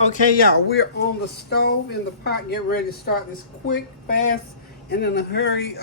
Okay, y'all, we're on the stove in the pot, getting ready to start this quick, fast, and in a hurry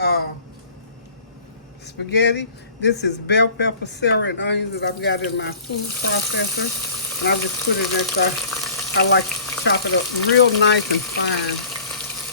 spaghetti. This is bell pepper, celery, and onions that I've got in my food processor. And I just put it in there. I like to chop it up real nice and fine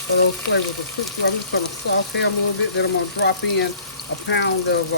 for those flavors to cook through. I'm just going to saute them a little bit. Then I'm going to drop in a pound of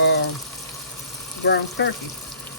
ground turkey.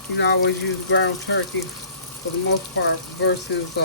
You know, I always use ground turkey for the most part versus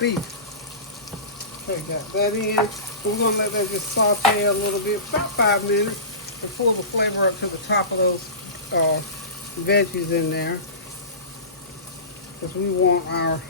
beef. Okay, got that in. We're going to let that just saute a little bit, about 5 minutes, and pull the flavor up to the top of those veggies in there. Because we want our,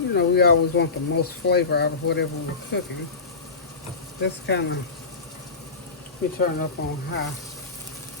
you know, we always want the most flavor out of whatever we're cooking. That's kind of, let me turn it up on high.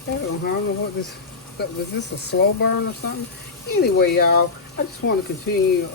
I don't know what this, was this a slow burn or something? Anyway, y'all, I just want to continue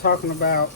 talking about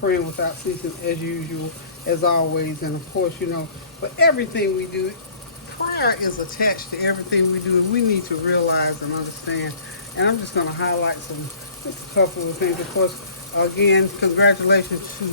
praying without ceasing as usual, as always. And of course, you know, for everything we do, prayer is attached to everything we do, and we need to realize and understand. And I'm just going to highlight just a couple of things. Of course, again, congratulations to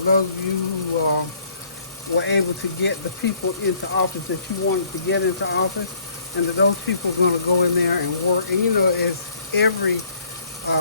those of you who were able to get the people into office that you wanted to get into office, and that those people are going to go in there and work. And you know, as every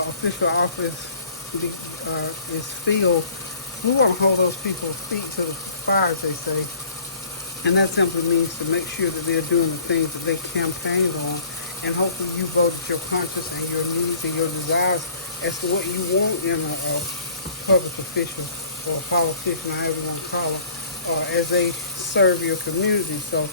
official office is filled, we want to hold those people's feet to the fire, as they say. And that simply means to make sure that they're doing the things that they campaigned on. And hopefully you voted your conscience and your needs and your desires as to what you want in a public official or a politician, however you want to call it, as they serve your community. So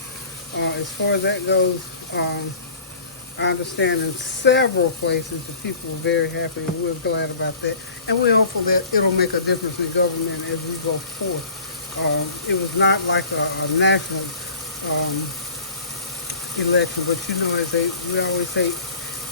as far as that goes, I understand in several places the people were very happy, and we're glad about that. And we're hopeful that it'll make a difference in government as we go forth. It was not like a national election, but you know, as we always say,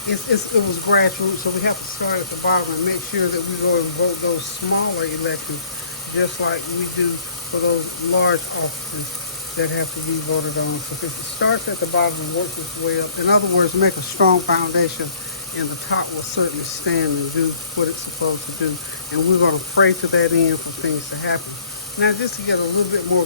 it was grassroots, so we have to start at the bottom and make sure that we go and vote those smaller elections, just like we do for those large offices that have to be voted on. So if it starts at the bottom and works its way up, in other words, make a strong foundation, and the top will certainly stand and do what it's supposed to do. And we're going to pray to that end for things to happen. Now, just to get a little bit more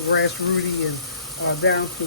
grassrooty and down to,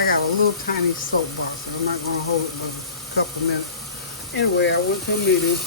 I got a little tiny soapbox, and I'm not going to hold it but a couple minutes. Anyway, I went to a meeting,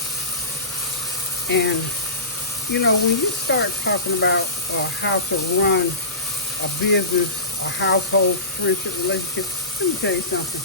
and you know, when you start talking about how to run a business, a household, friendship, relationship, let me tell you something.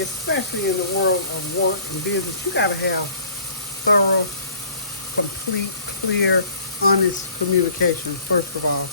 Especially in the world of work and business, you got to have thorough, complete, clear, honest communication, first of all.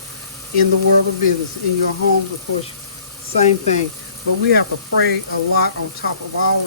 In the world of business, in your homes, of course, same thing. But we have to pray a lot on top of all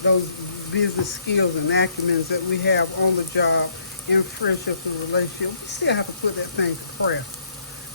those business skills and acumens that we have on the job, in friendships and relationships. We still have to put that thing to prayer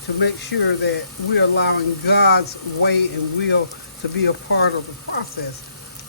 to make sure that we're allowing God's way and will to be a part of the process.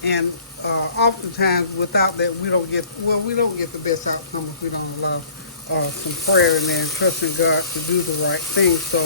And oftentimes, without that, we don't get the best outcome if we don't allow some prayer in there and trusting God to do the right thing. So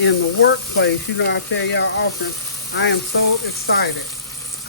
in the workplace, you know, I tell y'all often, I am so excited.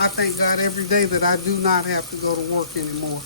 I thank God every day that I do not have to go to work anymore.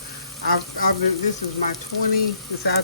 This is my I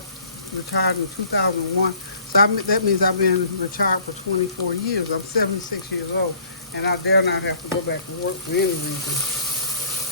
retired in 2001. So that means I've been retired for 24 years. I'm 76 years old, and I dare not have to go back to work for any reason.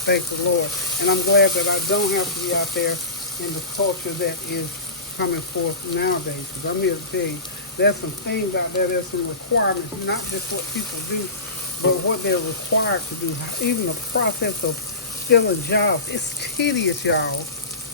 Thank the Lord. And I'm glad that I don't have to be out there in the culture that is coming forth nowadays. Because I'm here to tell you, there's some things out there, there's some requirements, not just what people do, but what they're required to do. Even the process of filling jobs, it's tedious, y'all.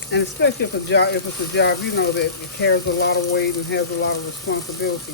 And especially if it's a job, you know, that it carries a lot of weight and has a lot of responsibility.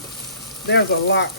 There's a lot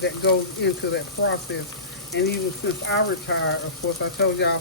that goes into that process. And even since I retired, of course, I told y'all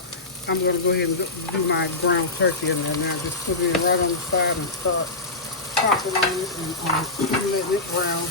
I'm going to go ahead and do my ground turkey in there now. Just put it in right on the side and start chopping on it and letting it brown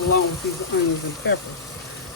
along with these onions and peppers.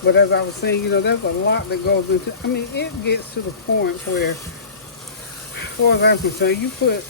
But as I was saying, you know, there's a lot that goes into, I mean, it gets to the point where, as far as I'm concerned, you put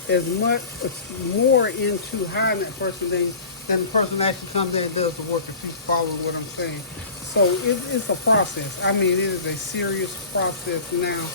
more into hiring that person than the person actually comes in and does the work, if you follow what I'm saying. So it's a process. I mean, it is a serious process now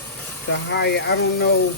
to hire. I don't know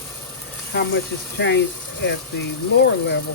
how much it's changed at the lower level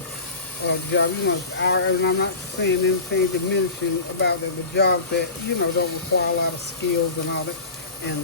job. And I'm not saying anything diminishing about the jobs that, don't require a lot of skills and all that, and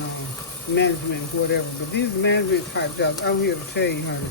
management and whatever. But these management type jobs, I'm here to tell you, honey,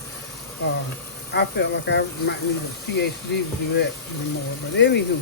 I felt like I might need a PhD to do that anymore. But anywho,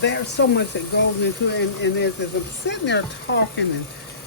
there's so much that goes into it, and as I'm sitting there talking,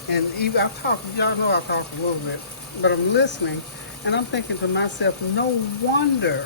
and even I talk, y'all know I talk a little bit, but I'm listening, and I'm thinking to myself, no wonder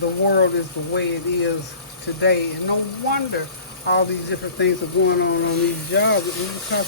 the world is the way it is today, and no wonder all these different things are going on these jobs, because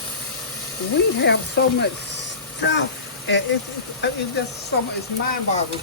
we have so much stuff. And it's just so much, it's mind-boggling.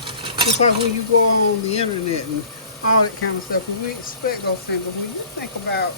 Just like when you go on the internet and all that kind of stuff, and we expect those things, but when you think about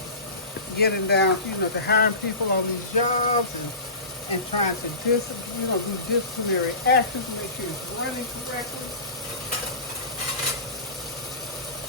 getting down, to hiring people on these jobs and trying to do disciplinary actions to make sure it's running correctly,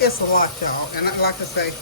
it's a lot, y'all. And like I say,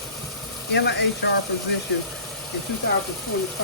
in an HR position in 2025,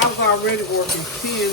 I was already working 10,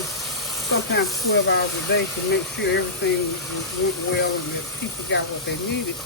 sometimes 12 hours a day to make sure everything went well and that people got what they needed.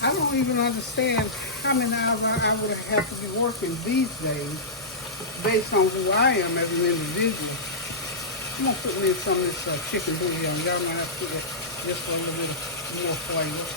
I don't even understand how many hours I would have to be working these days based on who I am as an individual. I'm going to put me in some of this chicken bouillon. Y'all might have to put that just for a little bit more flavor.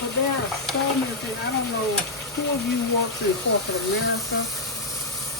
But there are so many things. I don't know who of you works in corporate America,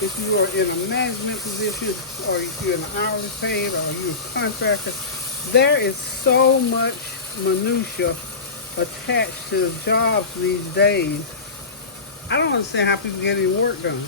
if you are in a management position, or if you're an hourly paid, or you're a contractor. There is so much minutia attached to jobs these days. I don't understand how people get any work done.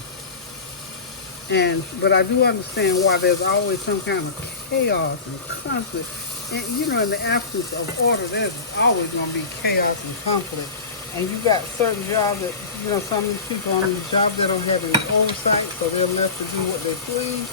But I do understand why there's always some kind of chaos and conflict. And in the absence of order, there's always going to be chaos and conflict. And you got certain jobs that, some of these people on these jobs that don't have any oversight, so they're left to do what they please.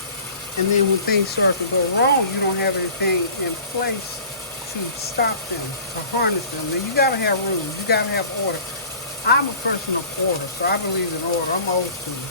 And then when things start to go wrong, you don't have anything in place to stop them, to harness them. And you got to have rules. You got to have order. I'm a person of order, so I believe in order. I'm old school.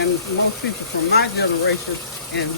And most people from my generation, and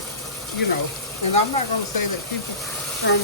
I'm not going to say that people from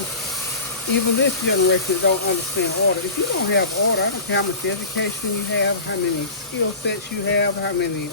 even this generation don't understand order. If you don't have order, I don't care how much education you have, how many skill sets you have, how many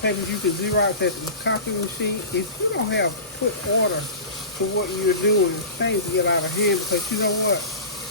papers you can zero out that copy machine. If you don't have put order to what you're doing, things get out of hand, because you know what?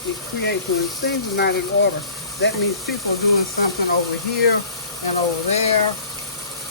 It creates, when things are not in order, that means people are doing something over here and over there,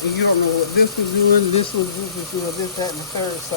and you don't know what this was doing, this was doing, this, that, and the third. So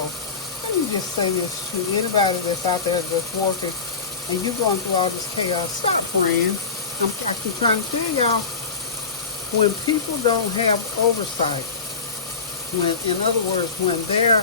let me just say this to anybody that's out there that's working and you're going through all this chaos. Stop praying. I'm actually trying to tell y'all, when people don't have oversight, in other words, when there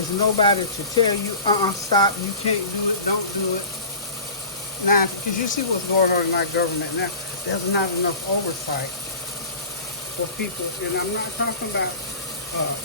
is nobody to tell you, stop, you can't do it, don't do it. Now, because you see what's going on in our government now, there's not enough oversight for people, and I'm not talking about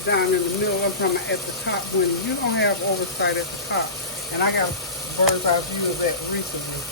down in the middle, I'm talking about at the top. When you don't have oversight at the top, and I got a bird's eye view of that recently,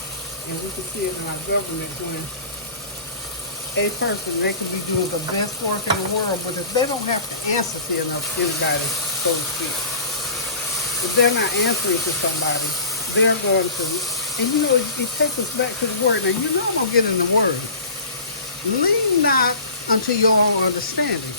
and we can see it in our government when a person, they can be doing the best work in the world, but if they don't have to answer to anybody, so to speak, if they're not answering to somebody, they're going to, and it takes us back to the word. Now, I'm going to get in the word. Lean not unto your own understanding.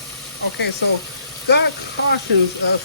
Okay, so God cautions us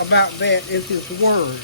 about that in His Word.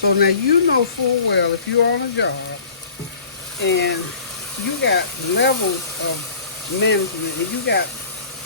So now full well, if you're on a job and you got levels of management and you got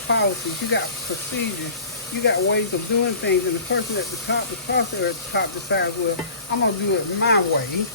policies, you got procedures, you got ways of doing things, and the person at the top, the processor at the top decides, well, I'm going to do it my way,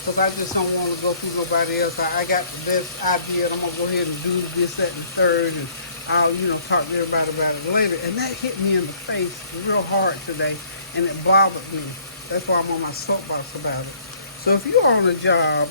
because I just don't want to go through nobody else. I got the best idea, and I'm going to go ahead and do this, that, and the third, and I'll, talk to everybody about it later. And that hit me in the face real hard today, and it bothered me. That's why I'm on my soapbox about it. So if you're on a job,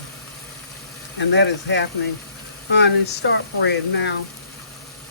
and that is happening, honey, start praying now.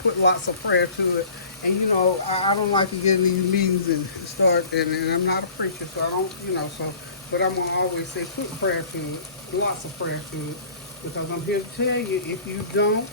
Put lots of prayer to it. And, I don't like to get in these meetings and start, and I'm not a preacher, so I don't, but I'm going to always say, put prayer to it, lots of prayer to it, because I'm here to tell you, if you don't,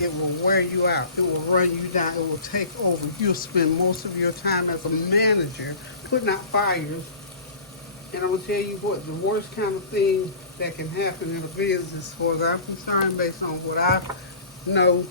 it will wear you out. It will run you down. It will take over. You'll spend most of your time as a manager putting out fires. And I'm going to tell you what, the worst kind of thing that can happen in a business, as far as I'm concerned, based on what I know,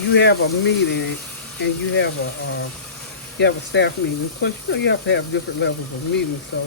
you have a meeting and you have a staff meeting. Of course, you have to have different levels of meetings, so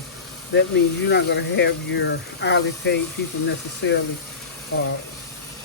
that means you're not going to have your hourly paid people necessarily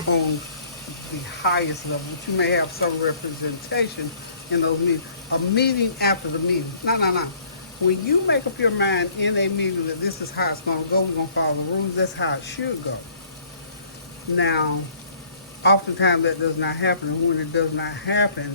on the highest level, but you may have some representation in those meetings. A meeting after the meeting. No. When you make up your mind in a meeting that this is how it's going to go, we're going to follow the rules, that's how it should go. Now, oftentimes that does not happen, and when it does not happen,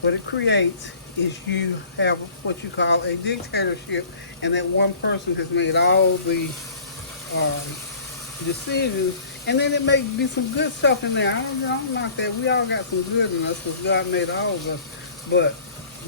what it creates is you have what you call a dictatorship, and that one person has made all the decisions, and then it may be some good stuff in there. I don't like that. We all got some good in us because God made all of us, but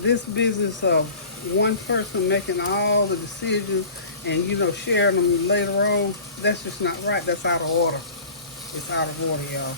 this business of one person making all the decisions and sharing them later on, that's just not right. That's out of order. It's out of order, y'all.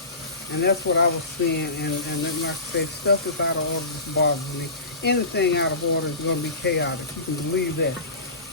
And that's what I was seeing, and like I say, stuff that's out of order just bothers me. Anything out of order is going to be chaotic. You can believe that.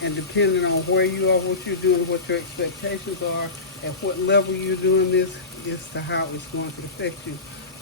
And depending on where you are, what you're doing, what your expectations are, at what level you're doing this, is to how it's going to affect you.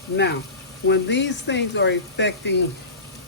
Now, when these things are affecting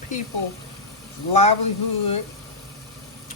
people's livelihood,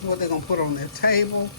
what they're going to put on their table,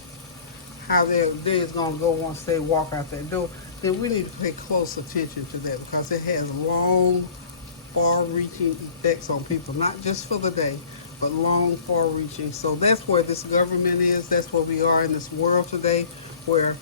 how their day is going to go once they walk out that door, then we need to pay close attention to that, because it has long, far-reaching effects on people, not just for the day, but long, far-reaching. So that's where this government is. That's where we are in this world today, where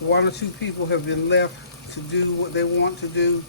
one or two people have been left to do what they want to do,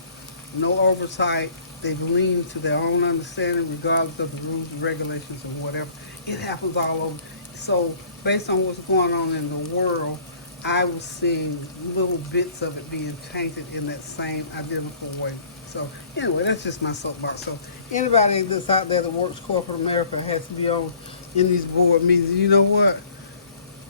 no oversight. They've leaned to their own understanding, regardless of the rules and regulations or whatever. It happens all over. So based on what's going on in the world, I was seeing little bits of it being tainted in that same identical way. So anyway, that's just my soapbox. So anybody that's out there that works corporate America has to be on in these board meetings. You know what?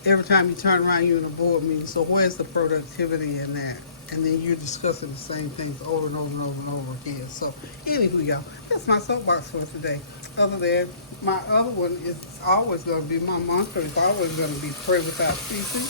Every time you turn around, you're in a board meeting. So where's the productivity in that? And then you're discussing the same things over and over and over and over again. So anywho, y'all, that's my soapbox for today. Other than my other one is always going to be my mantra. It's always going to be pray without ceasing,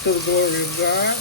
to the glory of God,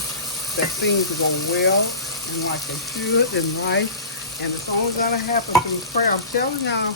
that things go well and like they should in life. And it's only going to happen through prayer. I'm telling y'all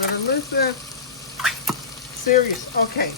better listen. Serious. Okay,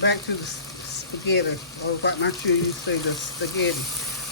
back to the spaghetti. Or like my sure you say the spaghetti.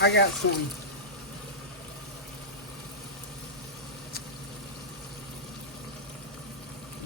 I got some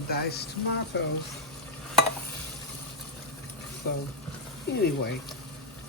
diced tomatoes. So anyway,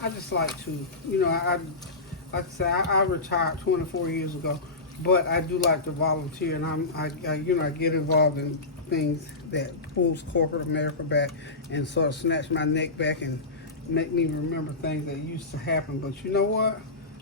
I just like to, like I say, I retired 24 years ago, but I do like to volunteer, and I get involved in things that pulls corporate America back and sort of snatch my neck back and make me remember things that used to happen. But you know what?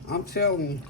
I'm telling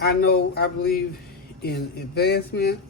you, I believe in advancement.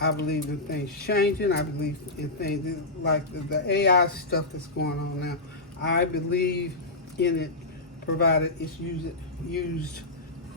I believe in things changing. I believe in things like the AI stuff that's going on now. I believe in it, provided it's used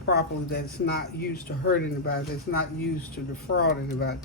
properly, that it's not used to hurt anybody, that it's not used to defraud anybody.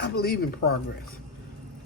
I believe in progress.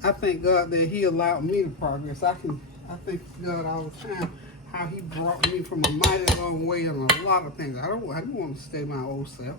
I thank God that He allowed me to progress. I thank God all the time how He brought me from a mighty long way in a lot of things. I don't want to stay my old self.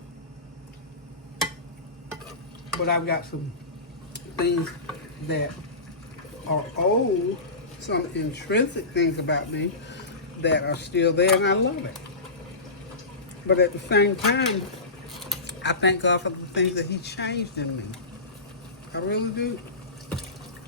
But I've got some things that are old, some intrinsic things about me that are still there, and I love it. But at the same time, I thank God for the things that He changed in me. I really do.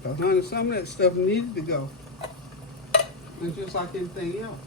But honey, some of that stuff needed to go. And just like anything else,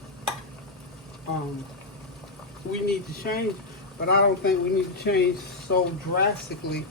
we need to change, but I don't think we need to change so drastically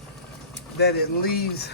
that it leaves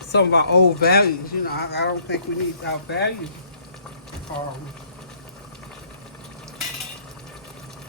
some of our old values. I don't think we need our values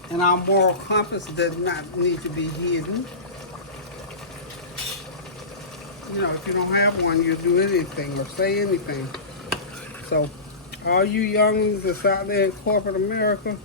and our moral compass does not need to be hidden. If you don't have one, you'll do anything or say anything. So all you younglings that's out there in corporate America,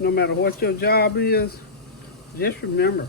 no matter what your job is, just remember,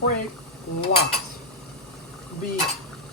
pray lots. Be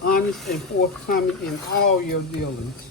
honest and forthcoming in all your dealings.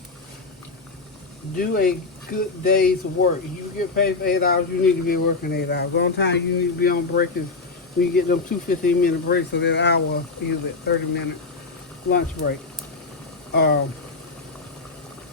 Do a good day's work. You get paid for 8 hours, you need to be working 8 hours. On time, you need to be on break is when you get them 2 15-minute breaks, so that hour is that 30-minute lunch break.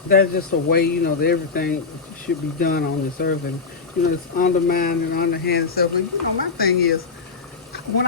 That's just a way, that everything should be done on this earth. And, it's undermined and underhand stuff. And, my thing is, when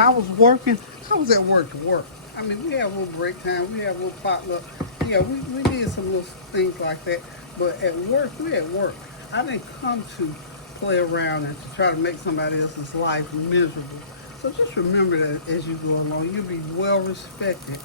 I was working, I was at work to work. I mean, we have a little break time, we have a little potluck. Yeah, we did some little things like that. But at work, we're at work. I didn't come to play around and to try to make somebody else's life miserable. So just remember that as you go along, you'll be well respected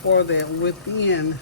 for that within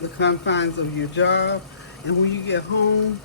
the confines of your job. And when you get home,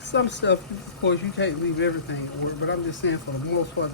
some stuff, of course, you can't leave everything at work, but I'm just saying for the most part,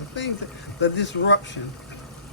the disruption,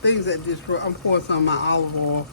things that disrupt. I'm pouring some of my olive oil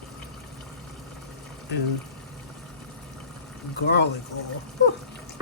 and garlic oil. Whew.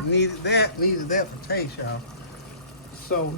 Needed that for taste, y'all. So,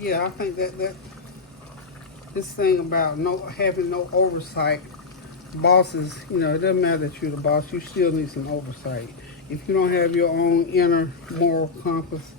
yeah, I think that this thing about having no oversight, bosses, it doesn't matter that you're the boss, you still need some oversight. If you don't have your own inner moral compass,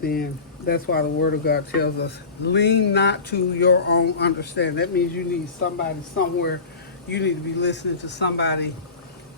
then that's why the Word of God tells us, lean not to your own understanding. That means you need somebody somewhere. You need to be listening to somebody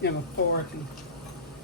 in authority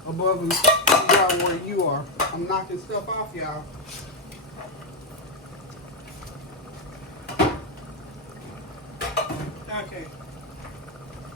above and beyond where you are. I'm knocking stuff off, y'all. Okay.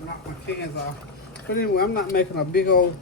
Knock my cans off. But anyway, I'm not making a big old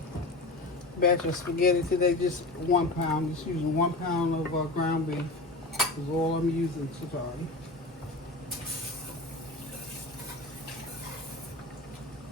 batch of spaghetti today, just 1 pound. Just using 1 pound of ground beef is all I'm using today.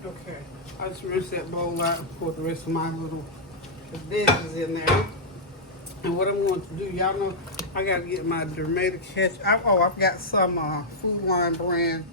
Okay, I just rinsed that bowl out and put the rest of my little dishes in there. And what I'm going to do, y'all know, I got to get my tomato ketchup. I've got some Food Line brand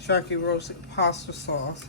Sharky roasted pasta sauce.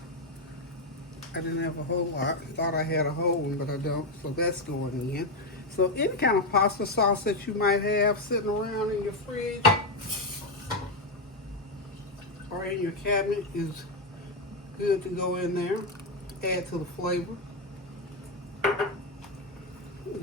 I didn't have a whole lot. Thought I had a whole one, but I don't. So that's going in. So any kind of pasta sauce that you might have sitting around in your fridge or in your cabinet is good to go in there. Add to the flavor.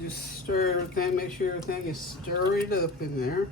Just stir everything. Make sure everything is stirred up in there.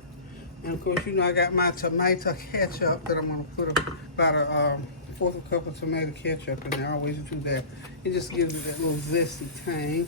And of course, I got my tomato ketchup that I'm going to put about a fourth of a cup of tomato ketchup in there. I always do that. It just gives it that little zesty tang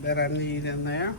that I need in there.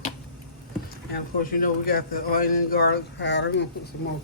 And of course, we got the onion and garlic powder. I'm going to put some more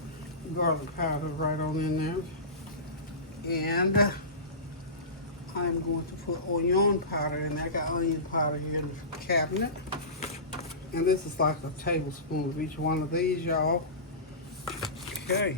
garlic powder right on in there. And I'm going to put onion powder in there. I got onion powder here in the cabinet. And this is like a tablespoon of each one of these, y'all. Okay.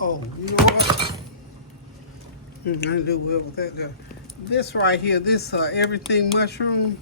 Oh, you know what? I didn't do well with that. This right here, this everything mushroom.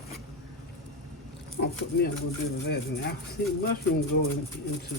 I'll put me a little bit of that in there. See, mushrooms go into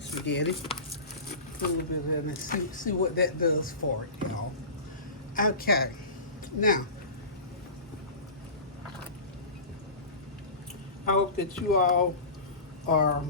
spaghetti. Put a little bit of that in there. See what that does for it, y'all. Okay. Now, I hope that you all are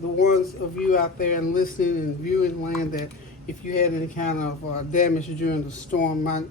the ones of you out there and listening and viewing land that if you had any kind of damage during the storm, my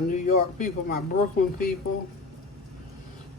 New York people, my Brooklyn people,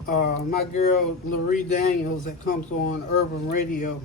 my girl Laree Daniels that comes on urban radio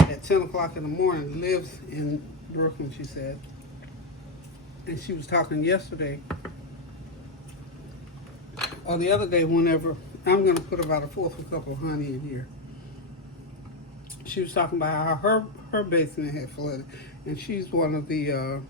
at 10 o'clock in the morning lives in Brooklyn, she said. And she was talking yesterday or the other day whenever, I'm going to put about a fourth of a cup of honey in here. She was talking about how her basement had flooded. And she's one of the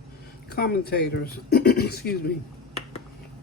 commentators, excuse me,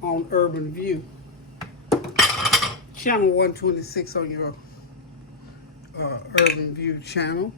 on Urban View. Channel 126 on your Urban View channel.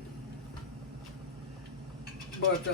But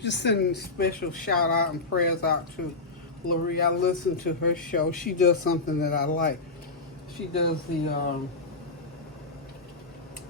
just sending special shout out and prayers out to Laree. I listen to her show. She does something that I like. She does the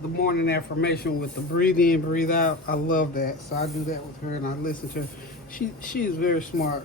morning affirmation with the breathe in, breathe out. I love that. So I do that with her and I listen to her. She is very smart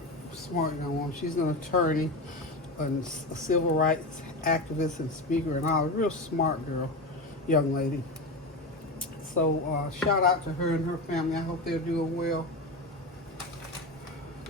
young woman. She's an attorney a civil rights activist and speaker and all. A real smart girl, young lady. So shout out to her and her family. I hope they're doing well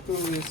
through this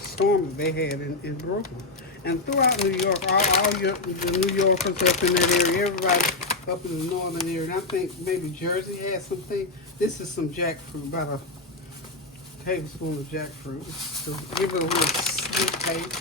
storm that they had in Brooklyn. And throughout New York, the New Yorkers up in that area, everybody up in the northern area. And I think maybe Jersey has something. This is some jackfruit, about a tablespoon of jackfruit. So give it a little sweet taste.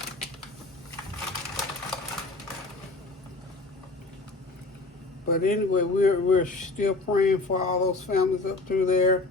But anyway, we're still praying for all those families up through there,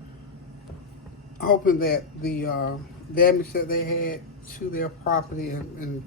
hoping that the damage that they had to their property, and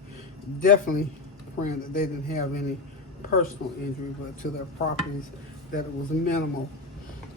definitely praying that they didn't have any personal injury, but to their properties, that it was minimal.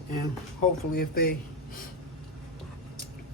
And hopefully if they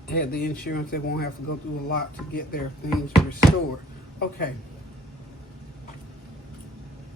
had the insurance, they won't have to go through a lot to get their things restored. Okay.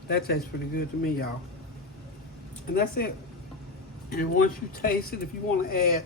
That tastes pretty good to me, y'all. And that's it. And once you taste it, if you want to add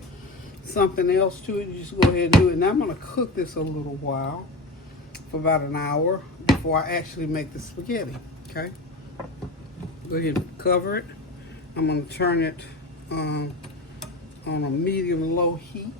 something else to it, you just go ahead and do it. Now I'm going to cook this a little while, for about an hour, before I actually make the spaghetti. Okay? Go ahead and cover it. I'm going to turn it on a medium-low heat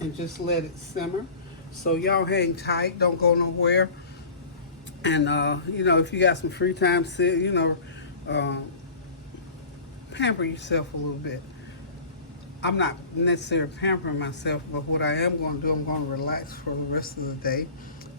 and just let it simmer. So y'all hang tight, don't go nowhere. And you know, if you got some free time, sit, you know, pamper yourself a little bit. I'm not necessarily pampering myself, but what I am going to do, I'm going to relax for the rest of the day.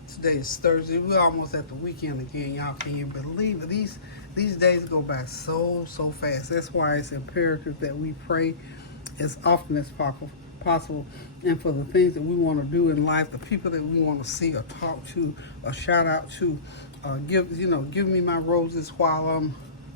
Today is Thursday. We're almost at the weekend again, y'all. Can you believe it? These days go by so fast. That's why it's imperative that we pray as often as possible, and for the things that we want to do in life, the people that we want to see or talk to or shout out to, give me my roses while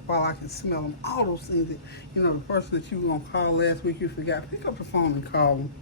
I can smell them. All those things that, you know, the person that you were going to call last week, you forgot. Pick up the phone and call them.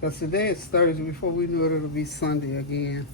But today is Thursday. Before we know it, it'll be Sunday again.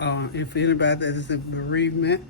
And for anybody that is in bereavement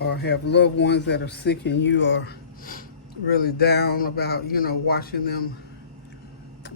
or have loved ones that are sick and you are really down about, you know, watching them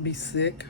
be sick.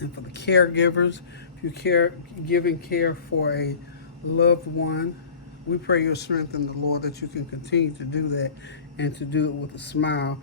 And for the caregivers, if you're giving care for a loved one, we pray your strength in the Lord that you can continue to do that and to do it with a smile,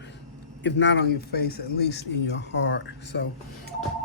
if not on your face, at least in your heart. So,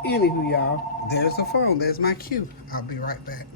anywho, y'all, there's the phone. There's my cue. I'll be right back.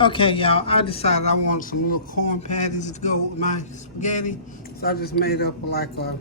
Okay, y'all, I decided I wanted some little corn patties to go with my spaghetti. So I just made up like about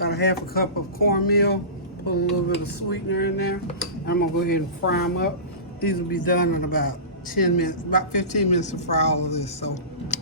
a half a cup of cornmeal, put a little bit of sweetener in there. I'm going to go ahead and fry them up. These will be done in about 10 minutes, about 15 minutes to fry all of this. So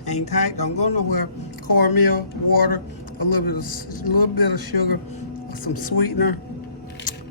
hang tight, don't go nowhere. Cornmeal, water, a little bit of sugar, some sweetener,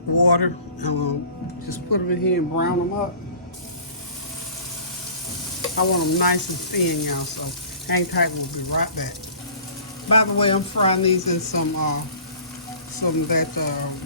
water, and we'll just put them in here and brown them up. I want them nice and thin, y'all, so hang tight, we'll be right back. By the way, I'm frying these in some of that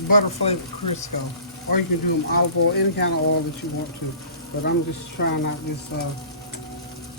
butter flavored Crisco, or you can do them olive oil, any kind of oil that you want to. But I'm just trying out this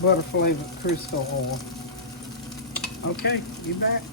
butter flavored Crisco oil. Okay, be back.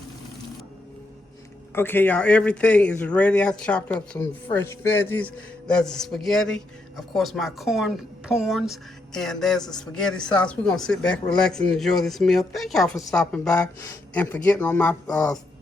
Okay, y'all, everything is ready. I chopped up some fresh veggies. That's the spaghetti. Of course, my corns, and there's the spaghetti sauce. We're going to sit back, relax, and enjoy this meal. Thank y'all for stopping by and for getting on my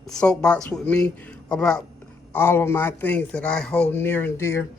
soapbox with me about all of my things that I hold near and dear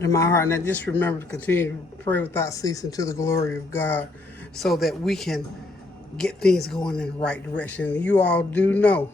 in my heart. And I just remember to continue to pray without ceasing to the glory of God so that we can get things going in the right direction. And you all do know,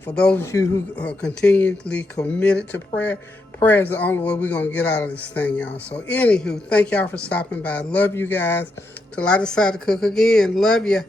for those of you who are continually committed to prayer, prayer is the only way we're going to get out of this thing, y'all. So anywho, thank y'all for stopping by. Love you guys. Till I decide to cook again. Love you.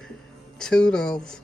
Toodles.